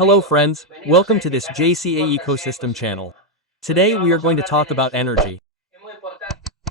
Hello friends, welcome to this JCA ecosystem channel. Today we are going to talk about energy.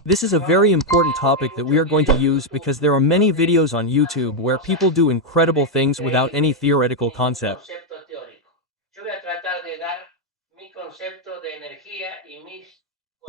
This is a very important topic that we are going to use because there are many videos on YouTube where people do incredible things without any theoretical concept.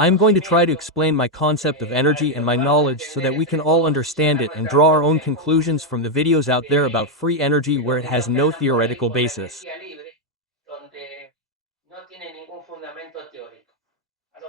I am going to try to explain my concept of energy and my knowledge so that we can all understand it and draw our own conclusions from the videos out there about free energy where it has no theoretical basis.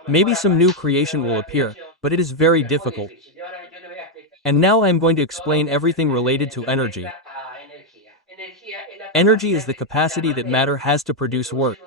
Maybe some new creation will appear, but it is very difficult. And now I am going to explain everything related to energy. Energy is the capacity that matter has to produce work.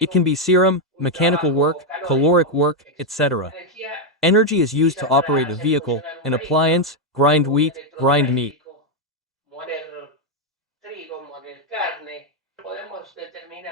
It can be serum, mechanical work, caloric work, etc. Energy is used to operate a vehicle, an appliance, grind wheat, grind meat.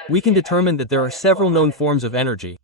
We can determine that there are several known forms of energy.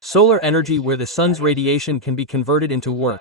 Solar energy, where the sun's radiation can be converted into work.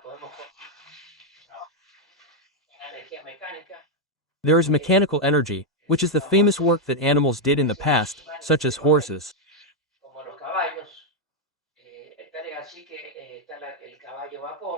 There is mechanical energy, which is the famous work that animals did in the past, such as horses.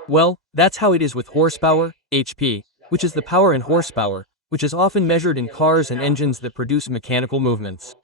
Well, that's how it is with horsepower, HP, which is the power in horsepower, which is often measured in cars and engines that produce mechanical movements.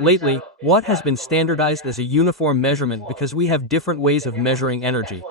Lately, watt has been standardized as a uniform measurement because we have different ways of measuring energy.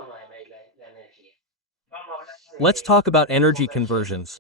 Let's talk about energy conversions.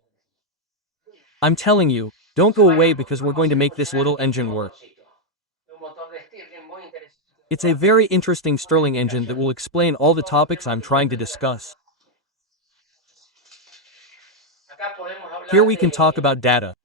I'm telling you, don't go away because we're going to make this little engine work. It's a very interesting Stirling engine that will explain all the topics I'm trying to discuss. Here we can talk about data.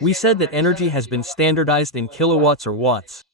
We said that energy has been standardized in kilowatts or watts.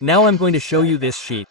Now I'm going to show you this sheet.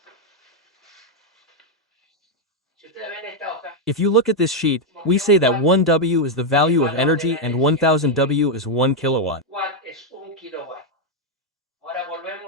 If you look at this sheet, we say that 1 W is the value of energy and 1000 W is 1 kilowatt.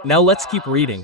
Now let's keep reading.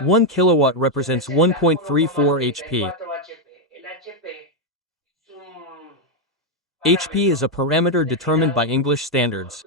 1 kilowatt represents 1.34 HP. HP is a parameter determined by English standards.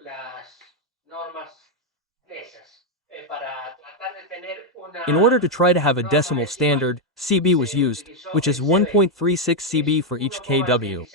In order to try to have a decimal standard, CB was used, which is 1.36 CB for each kW.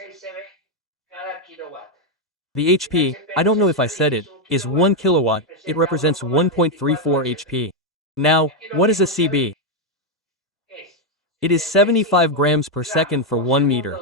The HP, I don't know if I said it, is 1 kilowatt, it represents 1.34 HP. Now, what is a CB? It is 75 grams per second for 1 meter.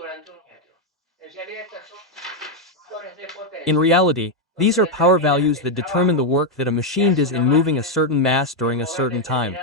In reality, these are power values that determine the work that a machine does in moving a certain mass during a certain time.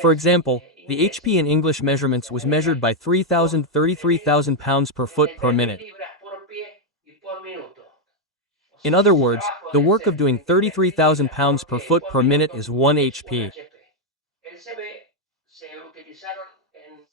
For example, the HP in English measurements was measured by 33,000 pounds per foot per minute. In other words, the work of doing 33,000 pounds per foot per minute is 1 HP.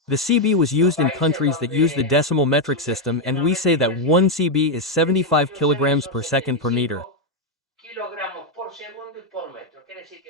The CB was used in countries that use the decimal metric system, and we say that 1 CB is 75 kilograms per second per meter.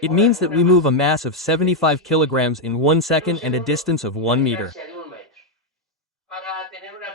It means that we move a mass of 75 kilograms in 1 second and a distance of 1 meter.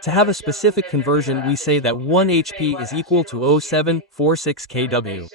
To have a specific conversion, we say that 1 HP is equal to 0746 kW.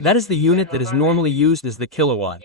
That is the unit that is normally used as the kilowatt.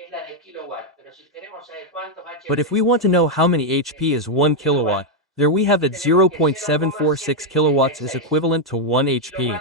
But if we want to know how many HP is 1 kilowatt, there we have that 0.746 kilowatts is equivalent to 1 HP.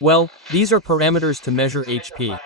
Well, these are parameters to measure HP.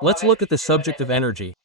Let's look at the subject of energy.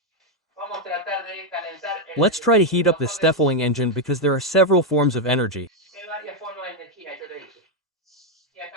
Let's try to heat up the Stirling engine because there are several forms of energy.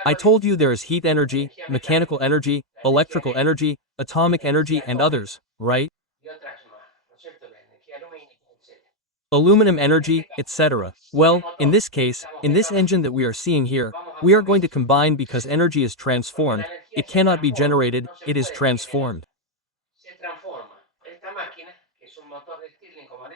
I told you there is heat energy, mechanical energy, electrical energy, atomic energy, and others, right? Aluminum energy, etc. Well, in this case, in this engine that we are seeing here, we are going to combine because energy is transformed. It cannot be generated, it is transformed.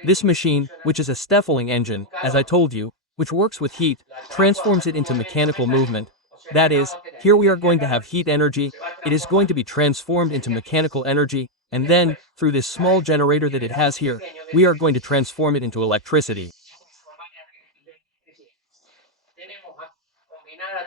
This machine, which is a Steffeling engine, as I told you, which works with heat, transforms it into mechanical movement. That is, here we are going to have heat energy, it is going to be transformed into mechanical energy, and then, through this small generator that it has here, we are going to transform it into electricity.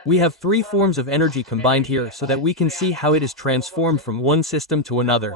We have three forms of energy combined here so that we can see how it is transformed from one system to another.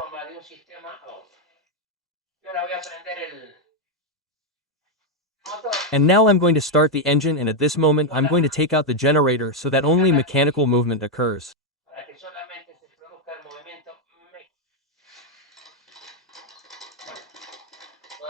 And now I'm going to start the engine, and at this moment I'm going to take out the generator so that only mechanical movement occurs.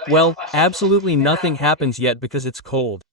Well, absolutely nothing happens yet because it's cold.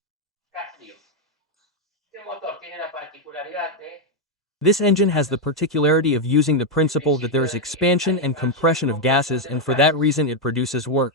This engine has the particularity of using the principle that there is expansion and compression of gases, and for that reason it produces work.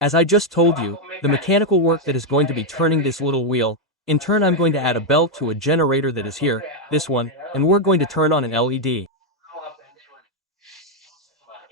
As I just told you, the mechanical work that is going to be turning this little wheel, in turn I'm going to add a belt to a generator that is here, this one, and we're going to turn on an LED.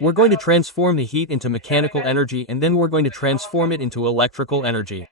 We're going to transform the heat into mechanical energy, and then we're going to transform it into electrical energy.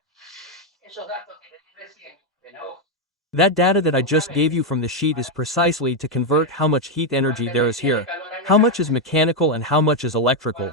That data that I just gave you from the sheet is precisely to convert how much heat energy there is here. How much is mechanical and how much is electrical.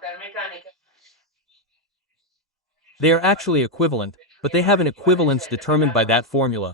They are actually equivalent, but they have an equivalence determined by that formula.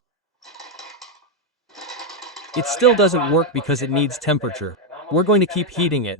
It still doesn't work because it needs temperature. We're going to keep heating it.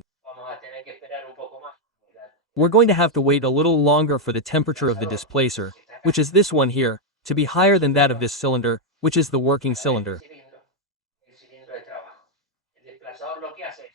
We're going to have to wait a little longer for the temperature of the displacer, which is this one here, to be higher than that of this cylinder, which is the working cylinder.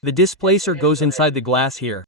The displacer goes inside the glass here.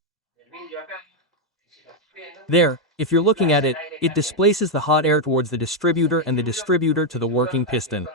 There, if you're looking at it, it displaces the hot air towards the distributor and the distributor to the working piston.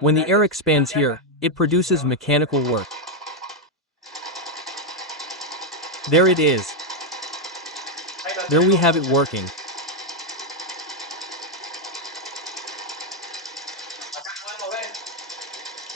When the air expands here, it produces mechanical work. There it is. There we have it working.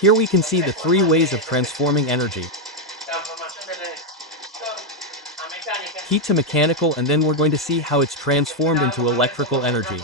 Here we can see the three ways of transforming energy. Heat to mechanical, and then we're going to see how it's transformed into electrical energy.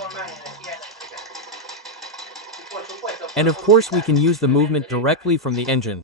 And of course we can use the movement directly from the engine.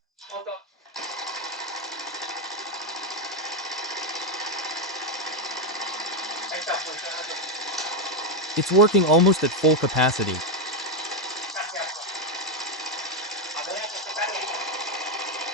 It's working almost at full capacity.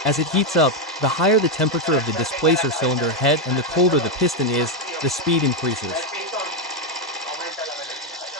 As it heats up, the higher the temperature of the displacer cylinder head and the colder the piston is, the speed increases.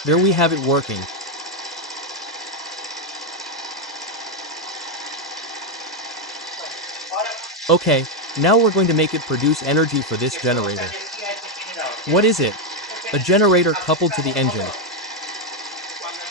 There we have it working. Okay, now we're going to make it produce energy for this generator. What is it? A generator coupled to the engine.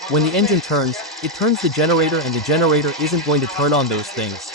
When the engine turns, it turns the generator, and the generator isn't going to turn on those things.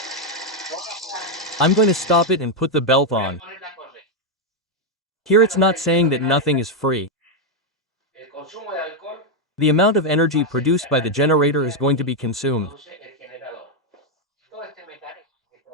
I'm going to stop it and put the belt on. Here it's not saying that nothing is free. The amount of energy produced by the generator is going to be consumed.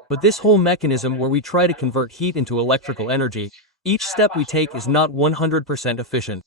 But this whole mechanism where we try to convert heat into electrical energy, each step we take is not 100% efficient.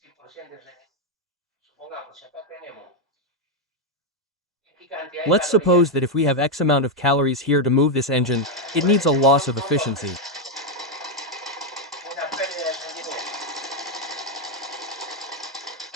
Let's suppose that if we have X amount of calories here to move this engine, it needs a loss of efficiency.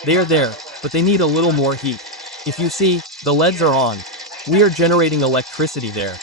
They are there, but they need a little more heat. If you see, the LEDs are on. We are generating electricity there.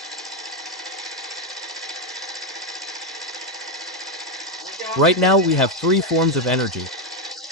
Right now we have three forms of energy.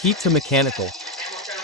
Heat to mechanical.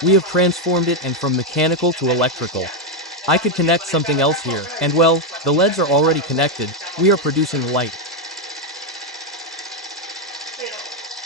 We have transformed it, and from mechanical to electrical. I could connect something else here, and well, the LEDs are already connected, we are producing light.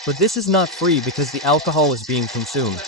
But this is not free because the alcohol is being consumed.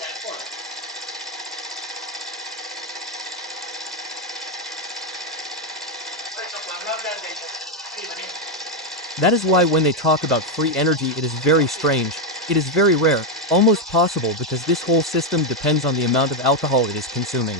That is why when they talk about free energy, it is very strange. It is very rare, almost possible, because this whole system depends on the amount of alcohol it is consuming.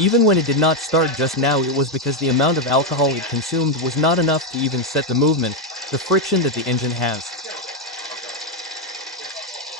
Even when it did not start just now, it was because the amount of alcohol it consumed was not enough to even set the movement, the friction that the engine has.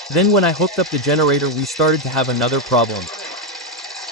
Then when I hooked up the generator, we started to have another problem.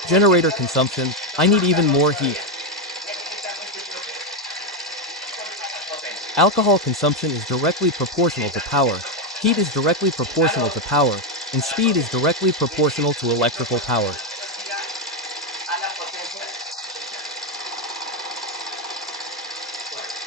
Generator consumption, I need even more heat. Alcohol consumption is directly proportional to power, heat is directly proportional to power, and speed is directly proportional to electrical power.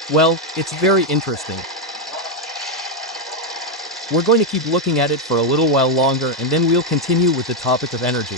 Well, it's very interesting. We're going to keep looking at it for a little while longer, and then we'll continue with the topic of energy.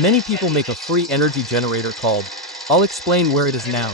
Many people make a free energy generator called. I'll explain where it is now.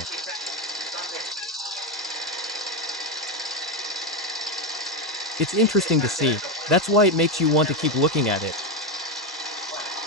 It's interesting to see, that's why it makes you want to keep looking at it.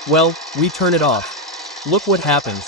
Well, we turn it off. Look what happens.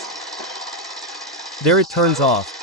There it turns off.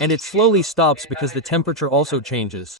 And it slowly stops because the temperature also changes.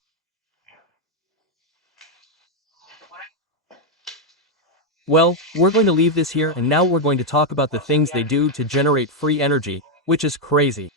Well, we're going to leave this here, and now we're going to talk about the things they do to generate free energy, which is crazy.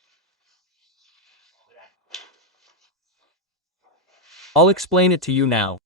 I'll explain it to you now.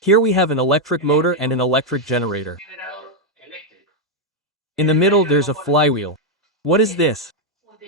Here we have an electric motor and an electric generator. In the middle there's a flywheel. What is this?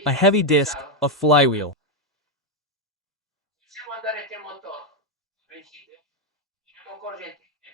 A heavy disc, a flywheel.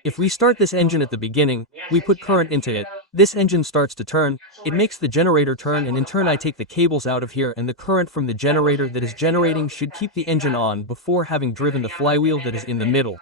If we start this engine at the beginning, we put current into it, this engine starts to turn, it makes the generator turn, and in turn I take the cables out of here, and the current from the generator that is generating should keep the engine on before having driven the flywheel that is in the middle.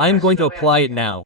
I am going to apply it now.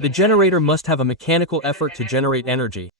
The generator must have a mechanical effort to generate energy.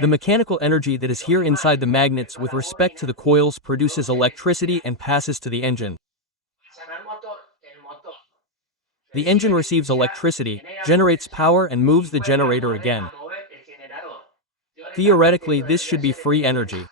The mechanical energy that is here inside the magnets with respect to the coils produces electricity and passes to the engine. The engine receives electricity, generates power, and moves the generator again. Theoretically, this should be free energy.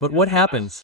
But what happens?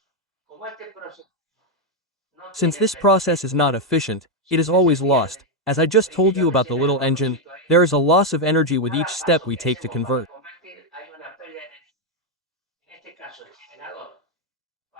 Since this process is not efficient, it is always lost. As I just told you about the little engine, there is a loss of energy with each step we take to convert.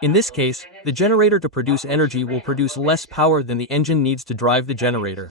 In this case, the generator to produce energy will produce less power than the engine needs to drive the generator.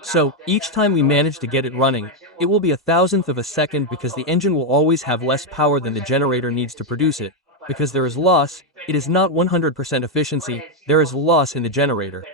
So, each time we manage to get it running, it will be 1,000th of a second because the engine will always have less power than the generator needs to produce it. Because there is loss, it is not 100% efficiency, there is loss in the generator.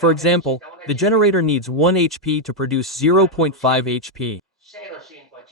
For example, the generator needs 1 HP to produce 0.5 HP.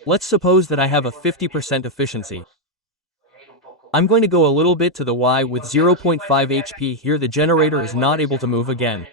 Let's suppose that I have a 50% efficiency. I'm going to go a little bit to the Y with 0.5 HP. Here the generator is not able to move again.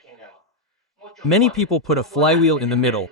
Many people put a flywheel in the middle.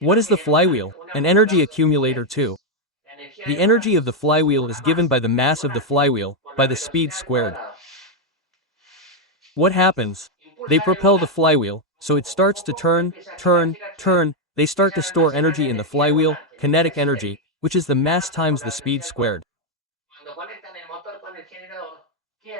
What is the flywheel? An energy accumulator too. The energy of the flywheel is given by the mass of the flywheel, by the speed squared. What happens? They propel the flywheel, so it starts to turn, turn, turn. They start to store energy in the flywheel, kinetic energy, which is the mass times the speed squared.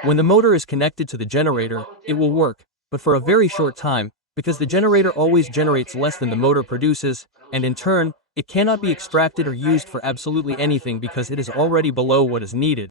When the motor is connected to the generator, it will work, but for a very short time, because the generator always generates less than the motor produces, and in turn, it cannot be extracted or used for absolutely anything because it is already below what is needed.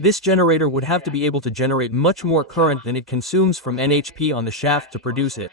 This generator would have to be able to generate much more current than it consumes from NHP on the shaft to produce it.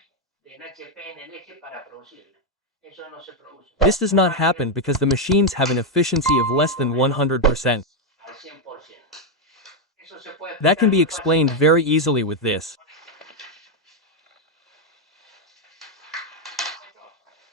This does not happen because the machines have an efficiency of less than 100%. That can be explained very easily with this.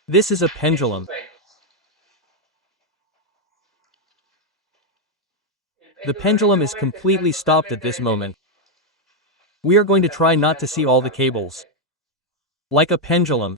This is a pendulum. The pendulum is completely stopped at this moment. We are going to try not to see all the cables. Like a pendulum,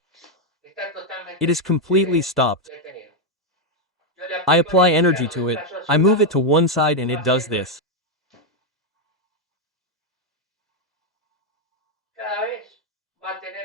it is completely stopped. I apply energy to it, I move it to one side and it does this.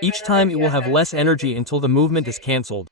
Each time it will have less energy until the movement is cancelled.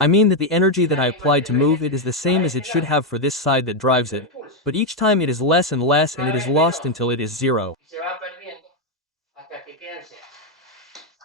I mean that the energy that I applied to move it is the same as it should have for this side that drives it, but each time it is less and less and it is lost until it is zero.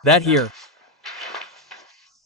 That here.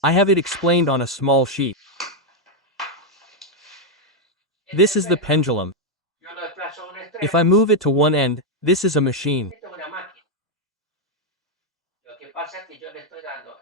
I have it explained on a small sheet. This is the pendulum. If I move it to one end, this is a machine.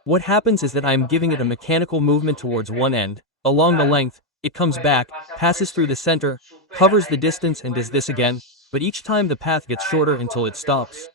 What happens is that I am giving it a mechanical movement towards one end, along the length, it comes back, passes through the center, covers the distance and does this again, but each time the path gets shorter until it stops.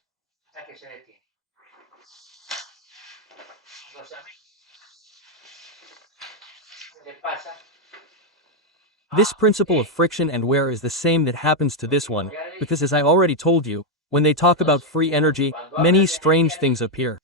This principle of friction and wear is the same that happens to this one, because as I already told you, when they talk about free energy, many strange things appear.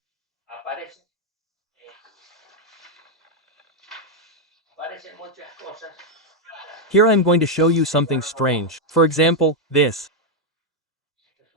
Here I am going to show you something strange. For example, this.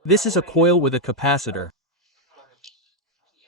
This is a coil with a capacitor.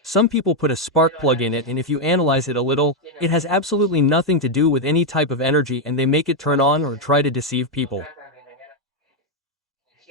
Some people put a spark plug in it and if you analyze it a little, it has absolutely nothing to do with any type of energy and they make it turn on or try to deceive people.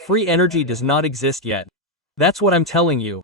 Free energy does not exist yet. That's what I'm telling you.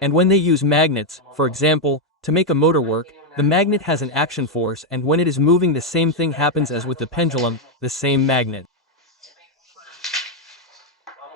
And when they use magnets, for example, to make a motor work, the magnet has an action force and when it is moving the same thing happens as with the pendulum, the same magnet.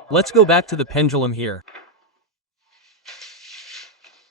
Let's go back to the pendulum here.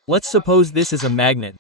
Let's suppose this is a magnet.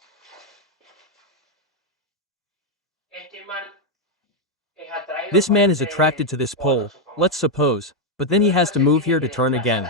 This man is attracted to this pole, let's suppose, but then he has to move here to turn again.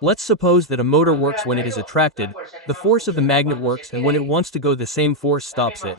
Let's suppose that a motor works when it is attracted, the force of the magnet works and when it wants to go the same force stops it.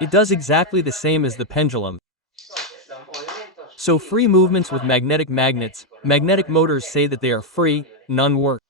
It does exactly the same as the pendulum. So free movements with magnetic magnets, magnetic motors say that they are free, none work.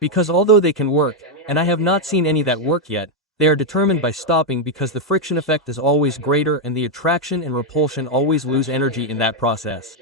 Because although they can work, and I have not seen any that work yet, they are determined by stopping because the friction effect is always greater and the attraction and repulsion always lose energy in that process.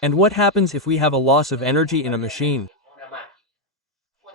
And what happens if we have a loss of energy in a machine?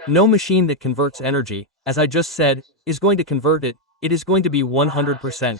No machine that converts energy, as I just said, is going to convert it, it is going to be 100%.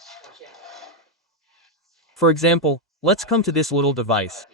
For example, let's come to this little device.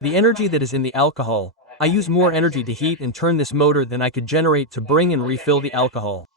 The energy that is in the alcohol, I use more energy to heat and turn this motor than I could generate to bring and refill the alcohol.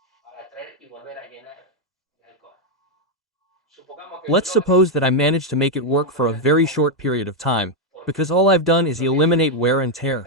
Let's suppose that I managed to make it work for a very short period of time, because all I've done is eliminate wear and tear.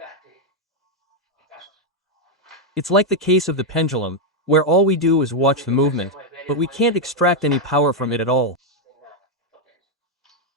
It's like the case of the pendulum, where all we do is watch the movement, but we can't extract any power from it at all.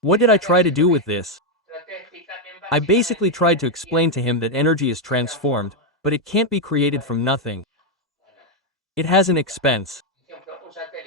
What did I try to do with this? I basically tried to explain to him that energy is transformed, but it can't be created from nothing. It has an expense.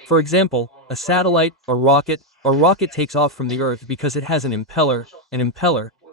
For example, a satellite, or rocket takes off from the Earth because it has an impeller,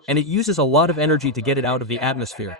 and it uses a lot of energy to get it out of the atmosphere.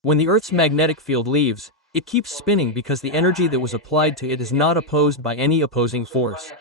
When the Earth's magnetic field leaves, it keeps spinning because the energy that was applied to it is not opposed by any opposing force.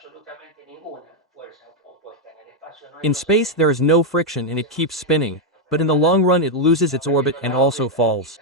In space there is no friction and it keeps spinning, but in the long run it loses its orbit and also falls.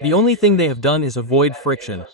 The only thing they have done is avoid friction.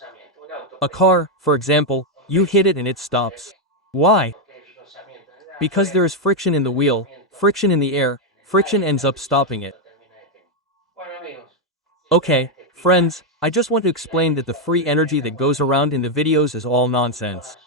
A car, for example, you hit it and it stops. Why? Because there is friction in the wheel, friction in the air, friction ends up stopping it. Okay, friends, I just want to explain that the free energy that goes around in the videos is all nonsense.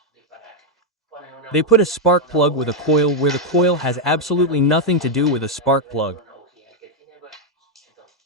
They put a spark plug with a coil where the coil has absolutely nothing to do with a spark plug.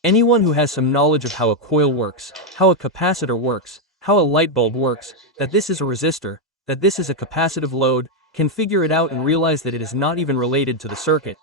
Anyone who has some knowledge of how a coil works, how a capacitor works, how a light bulb works, that this is a resistor, that this is a capacitive load, can figure it out and realize that it is not even related to the circuit.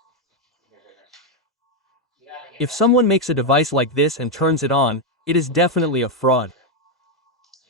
If someone makes a device like this and turns it on, it is definitely a fraud.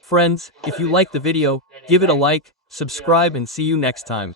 Friends, if you like the video, give it a like, subscribe and see you next time.